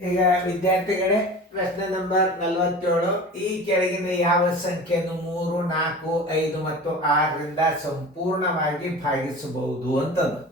ಈಗ ವಿದ್ಯಾರ್ಥಿಗಳೇ, ಪ್ರಶ್ನೆ ನಂಬರ್ 47. ಈ ಕೆಳಗಿನ ಯಾವ ಸಂಖ್ಯೆಯನ್ನು 3, 4, 5 ಮತ್ತು 6ರಿಂದ ಸಂಪೂರ್ಣವಾಗಿ ಭಾಗಿಸಬಹುದು ಅಂತಂದು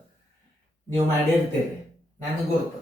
ನೀವು ಮಾಡಿರ್ತೀರಿ. ನನಗೆ ಗುರ್ತು.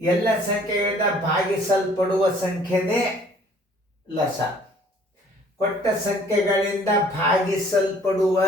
ಎಲ್ಲ ಸಂಖ್ಯೆಗಳಿಂದ ಭಾಗಿಸಲ್ಪಡುವ ಸಂಖ್ಯೆನೇ ಲಸ. ಕೊಟ್ಟ ಸಂಖ್ಯೆಗಳಿಂದ ಭಾಗಿಸಲ್ಪಡುವ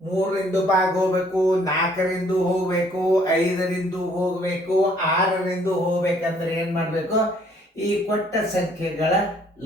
3ರಿಂದ ಭಾಗ ಹೋಗ್ಬೇಕು, 4ರಿಂದ ಹೋಗ್ಬೇಕು, 5ರಿಂದ ಹೋಗ್ಬೇಕು, 6ರಿಂದ ಹೋಗ್ಬೇಕಂದ್ರೆ ಏನು ಮಾಡಬೇಕು? ಈ ಕೊಟ್ಟ ಸಂಖ್ಯೆಗಳ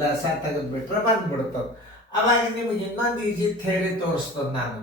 ಲಸ ತೆಗೆದ್ಬಿಟ್ರೆ ಬಂದ್ಬಿಡ್ತದೆ. ಅವಾಗ ನಿಮ್ಗೆ ಇನ್ನೊಂದು ಈಜಿ ಥಿಯರಿ ತೋರಿಸ್ತದೆ ನಾನು.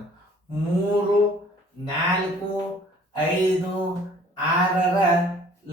3, 4, 5, 6ರ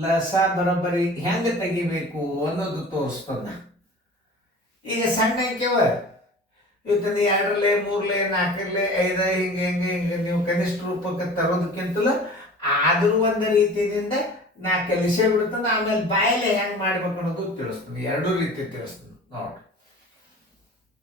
ಲಸ ಬರೋಬ್ಬರಿ ಹೆಂಗೆ ತೆಗಿಬೇಕು ಅನ್ನೋದು ತೋರಿಸ್ತದೆ. ಈಗ ಸಣ್ಣ ಅಂಕೆವ ಇವತ್ತಂದು 2ರಲ್ಲಿ 3ರಲ್ಲಿ 4ರಲ್ಲಿ 5 ಹಿಂಗೆ ಹಿಂಗೆ ಹಿಂಗೆ ನೀವು ಕನಿಷ್ಠ ರೂಪಕ್ಕೆ ತರೋದಕ್ಕಿಂತಲೂ ಆದರೂ ಒಂದು ರೀತಿಯಿಂದ ನಾ ಕಲಿಸೇ ಬಿಡ್ತಾನೆ. ಆಮೇಲೆ ಬಾಯಲ್ಲೇ ಹೆಂಗೆ ಮಾಡ್ಬೇಕು ಅನ್ನೋದು ತಿಳಿಸ್ತೀನಿ. ಎರಡೂ ರೀತಿ ತಿಳಿಸ್ತೀನಿ ನೋಡ್ರಿ.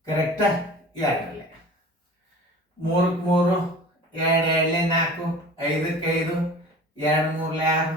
ಕರೆಕ್ಟಾ? 2ರಲ್ಲಿ 3ಕ್ಕೆ 3, 2 2ಲೆ 4, 5ಕ್ಕೆ 5, 2 3ಲೆ 6,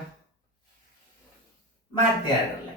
ಮತ್ತೆ 2ರಲ್ಲಿ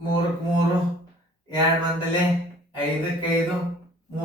3ಕ್ಕೆ 3, 2 1ಲೆ 5ಕ್ಕೆ 5, 3ಕ್ಕೆ 3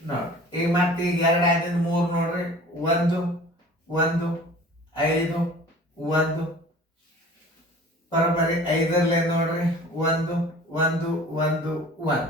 ನೋಡ್ರಿ. ಈಗ ಮತ್ತೆ ಈಗ 2 ಆದಿಂದ 3 ನೋಡ್ರಿ. 1 1 5 1 ಬರೋಬ್ಬರಿ 5ರಲ್ಲೇ ನೋಡ್ರಿ 1 1 1 1.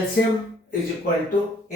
LCM =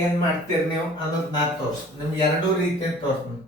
ಏನು ಮಾಡ್ತೀರಿ ನೀವು ಅನ್ನೋದು ನಾನು ತೋರಿಸ್ತೀನಿ. ನಿಮ್ಗೆ ಎರಡೂ ರೀತಿಯಿಂದ ತೋರಿಸ್ತೀನಿ.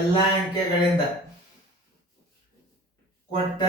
ಎಲ್ಲ ಅಂಕೆಗಳಿಂದ ಕೊಟ್ಟ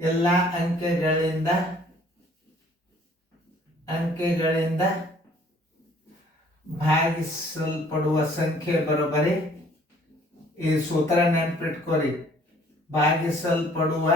ಎಲ್ಲ ಅಂಕೆಗಳಿಂದ ಭಾಗಿಸಲ್ಪಡುವ ಸಂಖ್ಯೆ ಬರೋಬ್ಬರಿ ಈ ಸೂತ್ರ ನೆನಪಿಟ್ಕೋರಿ. ಭಾಗಿಸಲ್ಪಡುವ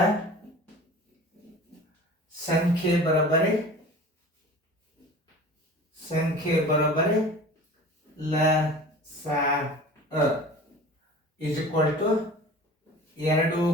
ಸಂಖ್ಯೆ ಬರೋಬ್ಬರಿ ಲ ಸ ಅ = 2 × 2 ×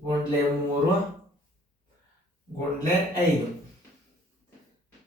3 × 5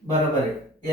ಬರೋಬ್ಬರಿ 2 2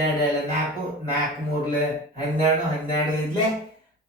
4, 4 3 12, 12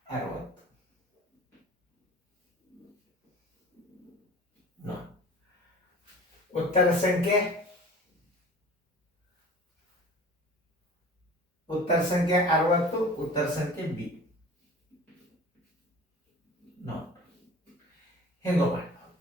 5 60. ಉತ್ತರ ಸಂಖ್ಯೆ 60. ಉತ್ತರ ಸಂಖ್ಯೆ ಬಿ. ಹೆಂಗೋ ಮಾಡ್ಬೋದು.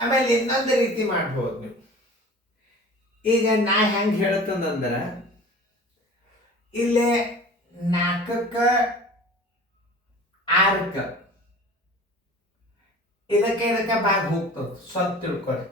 ಆಮೇಲೆ ಇನ್ನೊಂದು ರೀತಿ ಮಾಡ್ಬೋದು ನೀವು. ಈಗ ನಾ ಹೆಂಗೆ ಹೇಳ್ತಂದ್ರೆ ಇಲ್ಲೇ 4ಕ್ಕೆ 6ಕ್ಕೆ ಇದಕ್ಕೆ ಭಾಗ ಹೋಗ್ತದೆ. ಸ್ವಲ್ಪ ತಿಳ್ಕೊರಿ.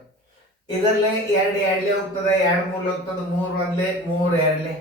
ಇದರಲ್ಲೇ 2 2ಲೆ ಹೋಗ್ತದೆ, 2 3ಲೆ ಹೋಗ್ತದೆ, 3 1ಲೆ 3 2ಲೆ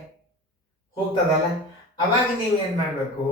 ಹೋಗ್ತದಲ್ಲ. ಅವಾಗ ನೀವೇನು ಮಾಡಬೇಕು?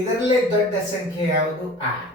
ಇದರಲ್ಲೇ ದೊಡ್ಡ ಸಂಖ್ಯೆ ಯಾವುದು? 6.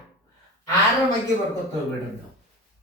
6 ಮಗ್ಗಿ ಬರ್ಕೊತ ಹೋಗ್ಬಿಡ್ರಿ ನೀವು.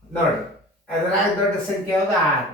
ನೋಡ್ರಿ, ಅದರಾಗ ದೊಡ್ಡ ಸಂಖ್ಯೆ ಯಾವುದು? 6.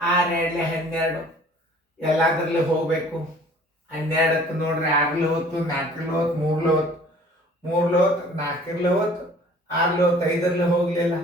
6 2ಲೆ 12 ಎಲ್ಲದರಲ್ಲೇ ಹೋಗ್ಬೇಕು. 12ಕ್ಕೆ ನೋಡ್ರಿ 6ರಲ್ಲಿ ಹೋಯ್ತು, 4ರಲ್ಲಿ ಹೋಯ್ತು, 3ರಲ್ಲಿ ಹೋಯ್ತು, 3ರಲ್ಲಿ ಹೋಯ್ತು, 4ರಲ್ಲಿ ಹೋಯ್ತು, 6ರಲ್ಲಿ ಹೋಯ್ತು, 5ರಲ್ಲಿ ಹೋಗ್ಲಿಲ್ಲ.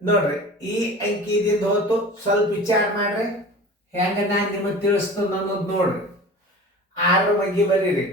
ನೋಡ್ರಿ, ಈ ಅಂಕಿ ಇದಿಂದ ಹೋಯ್ತು. ಸ್ವಲ್ಪ ವಿಚಾರ ಮಾಡ್ರಿ ಹೆಂಗ ನಾನು ನಿಮಗೆ ತಿಳಿಸ್ತೇನೆ ಅನ್ನೋದು ನೋಡ್ರಿ. 6 ಮಗ್ಗಿ ಬರೀರಿ.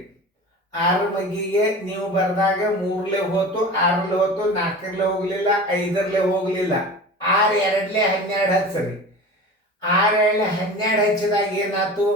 6 ಮಗ್ಗಿಗೆ ನೀವು ಬರೆದಾಗ 3ರಲ್ಲಿ ಹೋಯ್ತು, 6ರಲ್ಲಿ ಹೋಯ್ತು, 4ರಲ್ಲಿ ಹೋಗ್ಲಿಲ್ಲ, 5ರಲ್ಲಿ ಹೋಗ್ಲಿಲ್ಲ. 6 2ಲೆ 12 ಹಚ್ಚ್ರಿ. 6 2ಲೆ 12 ಹಚ್ಚಿದಾಗ ಏನಾಯ್ತು?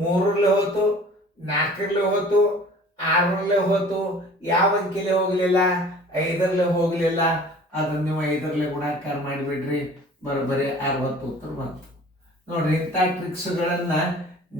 3ರಲ್ಲಿ ಹೋಯ್ತು, 4ರಲ್ಲಿ ಹೋಯ್ತು, 6ರಲ್ಲಿ ಹೋಯ್ತು. ಯಾವ ಅಂಕಿಲೆ ಹೋಗ್ಲಿಲ್ಲ? 5ರಲ್ಲಿ ಹೋಗ್ಲಿಲ್ಲ. ಅದನ್ನ ನೀವು 5ರಲ್ಲಿ ಗುಣಾಕಾರ ಮಾಡಿಬಿಡ್ರಿ. ಬರೋಬ್ಬರಿ 60 ಉತ್ತರ ಬಂತು. ನೋಡ್ರಿ, ಇಂಥ ಟ್ರಿಕ್ಸ್ಗಳನ್ನು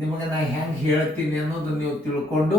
ನಿಮಗೆ ನಾ ಹೆಂಗೆ ಹೇಳ್ತೀನಿ ಅನ್ನೋದು ನೀವು ತಿಳ್ಕೊಂಡು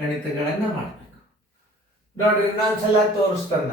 ಗಣಿತಗಳನ್ನು ಮಾಡಬೇಕು. ನೋಡ್ರಿ, ಇನ್ನೊಂದ್ಸಲ ತೋರಿಸ್ತಾನ.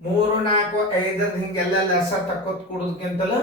3 4 5 ಹಿಂಗೆಲ್ಲ ಲಸ ತಕ್ಕೋತ್ ಕೊಡೋದಕ್ಕಿಂತಲೂ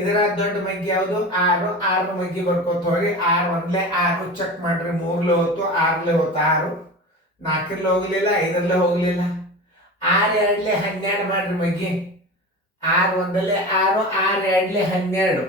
ಇದರ ದೊಡ್ಡ ಮಗ್ಗಿ ಯಾವುದು? 6. 6 ಮಗ್ಗಿ ಬರ್ಕೋತ ಹೋಗಿ. 6 1ಲೆ 6 ಚೆಕ್ ಮಾಡ್ರಿ. 3ರಲ್ಲಿ ಹೋಯ್ತು, 6ರಲ್ಲಿ ಹೋಯ್ತು 6, 4ರಲ್ಲಿ ಹೋಗ್ಲಿಲ್ಲ, 5ರಲ್ಲಿ ಹೋಗ್ಲಿಲ್ಲ. 6 2ಲೆ 12 ಮಾಡ್ರಿ ಮಗ್ಗಿ. 6 1ಲೆ 6, 6 2ಲೆ 12.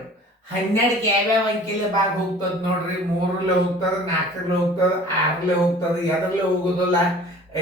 12ಕ್ಕೆ ಯಾವ್ಯಾವ ಅಂಕಿಲೆ ಭಾಗ ಹೋಗ್ತದೆ ನೋಡ್ರಿ? 3ರಲ್ಲಿ ಹೋಗ್ತದೆ, 4ರಲ್ಲಿ ಹೋಗ್ತದೆ, 6ರಲ್ಲಿ ಹೋಗ್ತದೆ. ಎದರಲ್ಲಿ ಹೋಗೋದಿಲ್ಲ?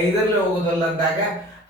5ರಲ್ಲಿ ಹೋಗೋದಿಲ್ಲ. ಅಂದಾಗ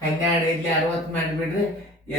12 ಇಲ್ಲಿ 60 ಮಾಡಿಬಿಡ್ರಿ.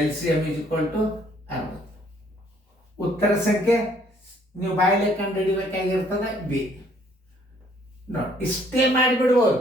LCM = 60. ಉತ್ತರ ಸಂಖ್ಯೆ ನೀವು ಬಾಯಿಲೆ ಕಂಡು ಹಿಡಿಬೇಕಾಗಿರ್ತದೆ ಬಿ. ಇಷ್ಟೇ ಮಾಡಿಬಿಡ್ಬೋದು.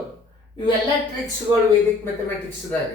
ಇವೆಲ್ಲ ಟ್ರಿಕ್ಸ್ಗಳು ವೇದಿಕ್ ಮ್ಯಾಥಮೆಟಿಕ್ಸ್ದಾಗ.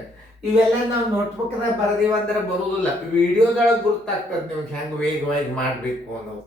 ಇವೆಲ್ಲ ನಾವು ನೋಟ್ಬುಕ್ದಾಗ ಬರೆದೀವಿ ಅಂದ್ರೆ ಬರೋದಿಲ್ಲ, ವಿಡಿಯೋದೊಳಗೆ ಗುರ್ತಾಗ್ತದೆ ನಿಮ್ಗೆ ಹೆಂಗೆ ವೇಗವಾಗಿ ಮಾಡಬೇಕು ಅನ್ನೋದು.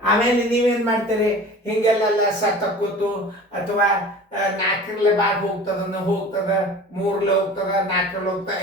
ಆಮೇಲೆ ನೀವೇನು ಮಾಡ್ತೀರಿ, ಹಿಂಗೆಲ್ಲ ತಕ್ಕೋತು ಅಥವಾ 4ರಲ್ಲಿ ಬಾಗಿ ಹೋಗ್ತದ 3ರಲ್ಲಿ ಹೋಗ್ತದ 4ರಲ್ಲಿ ಹೋಗ್ತದ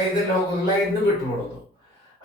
5ರಲ್ಲಿ ಹೋಗೋದಿಲ್ಲ, ಇದನ್ನು ಬಿಟ್ಬಿಡೋದು.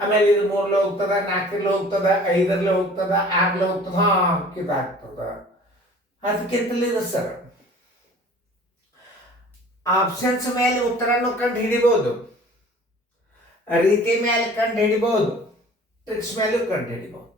ಆಮೇಲೆ ಇದು 3ರಲ್ಲಿ ಹೋಗ್ತದ 4ರಲ್ಲಿ ಹೋಗ್ತದ 5ರಲ್ಲಿ ಹೋಗ್ತದ 6ರಲ್ಲಿ ಹೋಗ್ತದ, ಇದಾಗ್ತದ. ಅದಕ್ಕಿಂತಲೇ ಇದು ಸರ್ ಆಪ್ಷನ್ಸ್ ಮೇಲೆ ಉತ್ತರನ್ನು ಕಂಡು ಹಿಡಿಬೋದು, ರೀತಿ ಮೇಲೆ ಕಂಡು ಹಿಡಿಬೋದು, ಟ್ರಿಕ್ಸ್ ಮೇಲೂ ಕಂಡು ಹಿಡಿಬೋದು.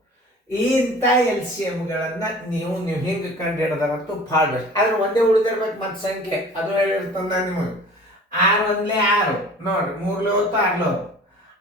ಇಂಥ LCMಗಳನ್ನು ನೀವು ಹಿಂಗೆ ಕಂಡು ಹಿಡಿದಾರಂತೂ ಭಾಳ ಬೆಸ್ಟ್. ಆದ್ರೆ ಒಂದೇ ಉಳಿದಿರ್ಬೇಕು ಮತ್ತು ಸಂಖ್ಯೆ, ಅದು ಹೇಳಿರ್ತಂದ ನಿಮಗೆ. 6 1 6 ನೋಡ್ರಿ, 3ರಲ್ಲಿ ಹೋತು 6ರಲ್ಲಿ ಹೋತು,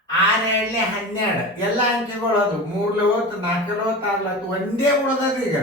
6 2 12 ಎಲ್ಲ ಅಂಕೆಗಳು ಅದು. 3ರಲ್ಲಿ ಹೋತು 4ರಲ್ಲಿ ಹೋತು 6ರಲ್ಲಿ ಹೋತು, ಒಂದೇ ಉಳ್ದದ. ಈಗ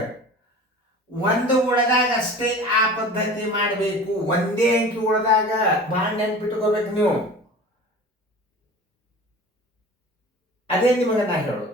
ಒಂದು ಉಳಿದಾಗ ಅಷ್ಟೇ ಆ ಪದ್ಧತಿ ಮಾಡಬೇಕು. ಒಂದೇ ಅಂಕಿ ಉಳಿದಾಗ ಭಾಳ ನೆನ್ಪಿಟ್ಕೋಬೇಕು ನೀವು. ಅದೇ ನಿಮಗೆ ನಾ ಹೇಳೋದು,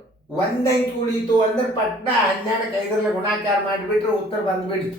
ಒಂದು ಅಂಕಿ ಉಳೀತು ಅಂದ್ರೆ ಪಟ್ನ 12ಕ್ಕೆ 5ರಲ್ಲಿ ಗುಣಾಕಾರ ಮಾಡಿಬಿಟ್ರೆ ಉತ್ತರ ಬಂದ್ಬಿಡ್ತು.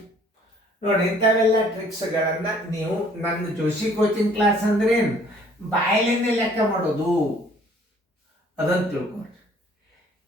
ನೋಡಿ, ಇಂಥವೆಲ್ಲ ಟ್ರಿಕ್ಸ್ಗಳನ್ನು ನೀವು ನನ್ನ ಜೋಶಿ ಕೋಚಿಂಗ್ ಕ್ಲಾಸ್ ಅಂದ್ರೆ ಏನು, ಬಾಯಲಿಂದ ಲೆಕ್ಕ ಮಾಡೋದು ಅದನ್ನು ತಿಳ್ಕೊಳ್ರಿ.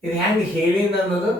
ಇದು ಹೆಂಗೆ ಹೇಳಿನ ಅನ್ನೋದು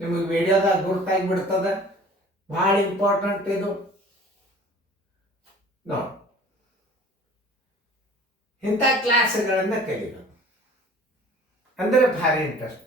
ನಿಮಗೆ ವಿಡಿಯೋದಾಗ ಗುರ್ತಾಗಿಬಿಡ್ತದ. ಭಾಳ ಇಂಪಾರ್ಟೆಂಟ್ ಇದು. ನೋಡಿ, ಇಂಥ ಕ್ಲಾಸ್ಗಳನ್ನು ಕಲಿಬೇಕು ಅಂದರೆ ಭಾರಿ ಇಂಟ್ರೆಸ್ಟ್.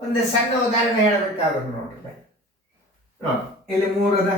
ಒಂದು ಸಣ್ಣ ಉದಾಹರಣೆ ಹೇಳಬೇಕಾದ್ರೆ ನೋಡ್ರಿ, ಇಲ್ಲಿ 3 ಅದ,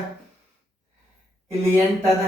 ಇಲ್ಲಿ 8 ಅದ,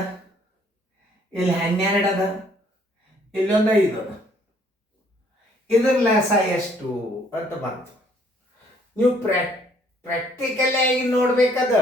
ಇಲ್ಲಿ 12 ಅದ, ಇಲ್ಲೊಂದು 5 ಅದ. ಇದ್ರ ಲಾಸ ಎಷ್ಟು ಅಂತ ಬಂತು. ನೀವು ಪ್ರಾಕ್ಟಿಕಲ್ ಆಗಿ ನೋಡ್ಬೇಕದ.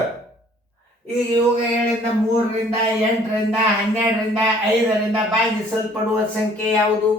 ಈಗ ಇವಾಗ ಹೇಳಿದ 3ರಿಂದ 8ರಿಂದ 12ರಿಂದ 5ರಿಂದ ಭಾಗಿಸಲ್ಪಡುವ ಸಂಖ್ಯೆ ಯಾವುದು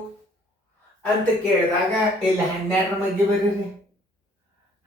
ಅಂತ ಕೇಳಿದಾಗ ಇಲ್ಲಿ 12ರ ಮಧ್ಯೆ ಬರೀರಿ.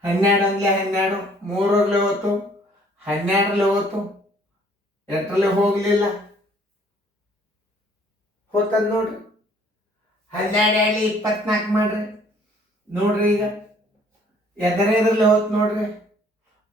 12 1 12, 3ರಲ್ಲಿ ಹೋತು 12ರಲ್ಲಿ ಹೋತು 8ರಲ್ಲಿ ಹೋಗಲಿಲ್ಲ, ಹೋತದ ನೋಡ್ರಿ. 12 24 ಮಾಡ್ರಿ. ನೋಡ್ರಿ, ಈಗ ಎದರಲ್ಲಿ ಹೋತು ನೋಡ್ರಿ.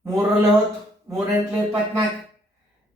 3ರಲ್ಲಿ ಹೋತು 3 8 24,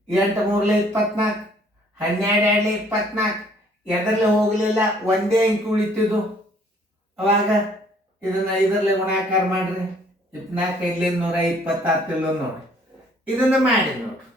8 3 24, 12 24, ಎದರಲ್ಲಿ ಹೋಗಲಿಲ್ಲ, ಒಂದೇ ಅಂಕಿ ಉಳಿತಿದ್ದು. ಅವಾಗ ಇದನ್ನ 5ರಲ್ಲಿ ಗುಣಾಕಾರ ಮಾಡ್ರಿ. 24 5 120 ನೋಡ್ರಿ. ಇದನ್ನ ಮಾಡಿ ನೋಡ್ರಿ.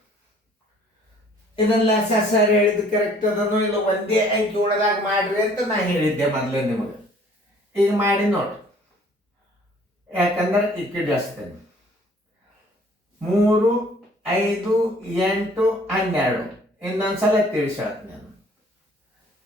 ಇದನ್ನ ಸರ್ ಹೇಳಿದ್ದು ಕರೆಕ್ಟ್ ಅದನ್ನು ಇಲ್ಲ, ಒಂದೇ ಅಂಕಿ ಉಳಿದಾಗ ಮಾಡ್ರಿ ಅಂತ ನಾ ಹೇಳಿದ್ದೆ ಮೊದಲೇ ನಿಮಗೆ. ಈಗ ಮಾಡಿ ನೋಡ್ರಿ, ಯಾಕಂದ್ರೆ ಈ ಕಿಡಿಸ್ತೇನೆ. 3 5 8 12 ಇನ್ನೊಂದ್ಸಲ ತಿಳಿಸೋದು ನಾನು.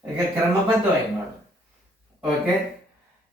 ಈಗ ಕ್ರಮಬದ್ಧವಾಗಿ ಮಾಡು. ಓಕೆ,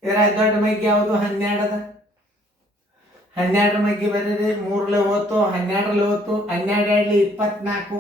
ಇದರ ದೊಡ್ಡ ಮಗ್ಗಿ ಯಾವುದು? 12 ಅದ. 12ರ ಮಗ್ಗಿ ಬರೀರಿ. 3ರಲ್ಲಿ ಹೋತು 12ರಲ್ಲಿ ಹೋತು 12 24,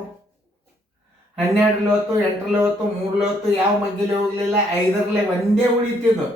12ರಲ್ಲಿ ಹೋತು 8ರಲ್ಲಿ ಹೋತು 3ರಲ್ಲಿ ಹೋತು, ಯಾವ ಮಗ್ಗಿಲಿ ಹೋಗ್ಲಿಲ್ಲ. 5ರಲ್ಲಿ ಒಂದೇ ಉಳಿತಿದ್ದು.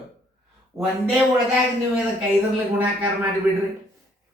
ಒಂದೇ ಉಳಿದಾಗ ನೀವು ಇದಕ್ಕೆ 5ರಲ್ಲಿ ಗುಣಾಕಾರ ಮಾಡಿಬಿಡ್ರಿ.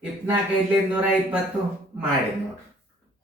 24 5 120 ಮಾಡಿ ನೋಡ್ರಿ.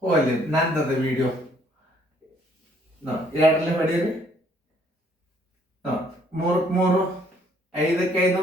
ಹೋಗ್ಲಿ, ನಂದದ ವಿಡಿಯೋ. 2ರಲ್ಲಿ ಹೊಡೀರಿ. 3ಕ್ಕೆ 3, 5ಕ್ಕೆ 5,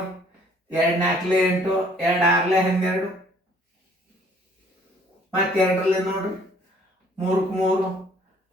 2 4 8, 2 6 12, ಮತ್ತೆ 2ರಲ್ಲಿ ನೋಡ್ರಿ. 3ಕ್ಕೆ 3,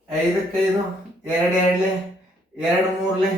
5ಕ್ಕೆ 5, 2 2 2 3,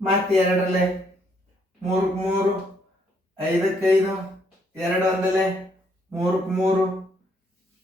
ಮತ್ತೆ 2ರಲ್ಲಿ 3ಕ್ಕೆ 3, 5ಕ್ಕೆ 5, 2 1, 3ಕ್ಕೆ 3,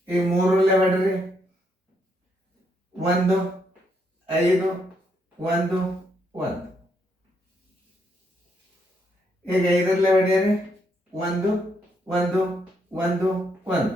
ಈ 3ರಲ್ಲೇ ಹೊಡ್ರಿ. 1 5 1 1, ಈಗ 5ರಲ್ಲೇ ಹೊಡೆಯಿರಿ. 1 1 1 1,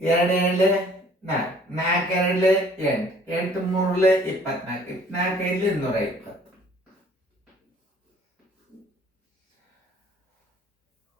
2 2 4, 4 2 8, 8 3 24, 24 5 120.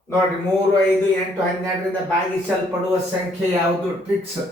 ನೋಡಿ, 3 5 8 12ರಿಂದ ಭಾಗಿಸಲ್ಪಡುವ ಸಂಖ್ಯೆ ಯಾವುದು? ಟ್ರಿಕ್ಸ್.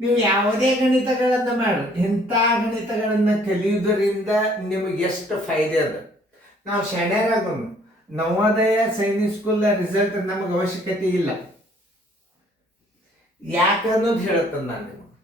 ನೀವು ಯಾವುದೇ ಗಣಿತಗಳನ್ನು ಮಾಡಿ, ಇಂಥ ಗಣಿತಗಳನ್ನು ಕಲಿಯುವುದರಿಂದ ನಿಮಗೆ ಎಷ್ಟು ಫಾಯ್ದೆ ಅದ. ನಾವು ಶಾಣ್ಯರಾಗೋನು, ನವೋದಯ ಸೈನಿಕ್ ಸ್ಕೂಲ್ ರಿಸಲ್ಟ್ ನಮಗೆ ಅವಶ್ಯಕತೆ ಇಲ್ಲ. ಯಾಕನ್ನೋದು ಹೇಳ್ತೇನೆ ನಾನು ನಿಮಗೆ.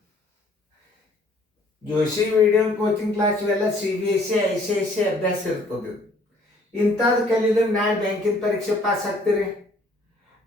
ಜೋಶಿ ವಿಡಿಯೋ ಕೋಚಿಂಗ್ ಕ್ಲಾಸ್ ಇವೆಲ್ಲ CBSE ICSE ಅಭ್ಯಾಸ ಇರ್ತದೆ. ಇಂಥದ್ದು ಕಲಿದ್ರೆ ನಾಳೆ ಬ್ಯಾಂಕಿನ ಪರೀಕ್ಷೆ ಪಾಸ್ ಆಗ್ತೀರಿ,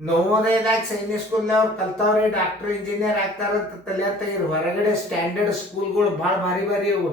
ನವೋದಯದಾಗ ಸೈನಿಕ್ ಸ್ಕೂಲ್ನವ್ರು ಕಲ್ತವ್ರೆ ಡಾಕ್ಟರ್ ಇಂಜಿನಿಯರ್ ಆಗ್ತಾರಂತ ತಲೆ ತೆಗೀರಿ. ಹೊರಗಡೆ ಸ್ಟ್ಯಾಂಡರ್ಡ್ ಸ್ಕೂಲ್ಗಳು ಭಾಳ ಭಾರಿ ಭಾರಿ ಅವು,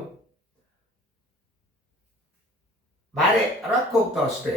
ಭಾರಿ ರೊಕ್ಕ ಹೋಗ್ತಾವ ಅಷ್ಟೇ.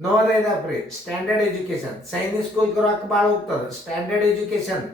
ನವೋದಯದಾಗ ಫ್ರೀ ಸ್ಟ್ಯಾಂಡರ್ಡ್ ಎಜುಕೇಶನ್, ಸೈನಿಕ್ ಸ್ಕೂಲ್ಗೆ ರೊಕ್ಕ ಭಾಳ ಹೋಗ್ತದೆ ಸ್ಟ್ಯಾಂಡರ್ಡ್ ಎಜುಕೇಶನ್.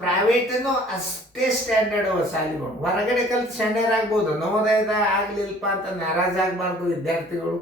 ಪ್ರೈವೇಟನ್ನು ಅಷ್ಟೇ ಸ್ಟ್ಯಾಂಡರ್ಡ್ ಅವ ಶಾಲೆಗಳು. ಹೊರಗಡೆ ಕಲಿತು ಸ್ಟ್ಯಾಂಡರ್ಡ್ ಆಗ್ಬೋದು, ನವೋದಯದಾಗ ಆಗ್ಲಿಲ್ಪ ಅಂತ ನಾರಾಜ್ ಆಗಬಾರ್ದು ವಿದ್ಯಾರ್ಥಿಗಳು.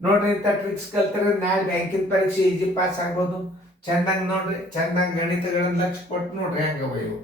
ನೋಡ್ರಿ ಇಂಥ ಟ್ರಿಕ್ಸ್ ಕಲ್ತ್ರೆ ನಾಳೆ ಬ್ಯಾಂಕಿನ ಪರೀಕ್ಷೆ ಈಜಿ ಪಾಸ್ ಆಗ್ಬೋದು. ಚೆಂದಂಗೆ ನೋಡ್ರಿ, ಚೆಂದಂಗೆ ಗಣಿತಗಳನ್ನ ಲಕ್ಷ ಕೊಟ್ಟು ನೋಡ್ರಿ ಹೆಂಗವ ಇವು.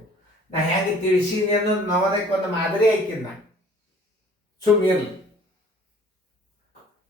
ನಾ ಹೆಂಗೆ ತಿಳಿಸೀನಿ ಅನ್ನೋದು ನವೋದಯಕ್ಕೆ ಒಂದು ಮಾದರಿ ಹಾಕಿದ್ ನಾ. ಸುಮ್ಮಿರ್ಲಿ,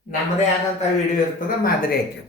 ನಮ್ಮದೇ ಆದಂಥ ವಿಡಿಯೋ ಇರ್ತದೆ, ಮಾದರಿ ಹಾಕಿ.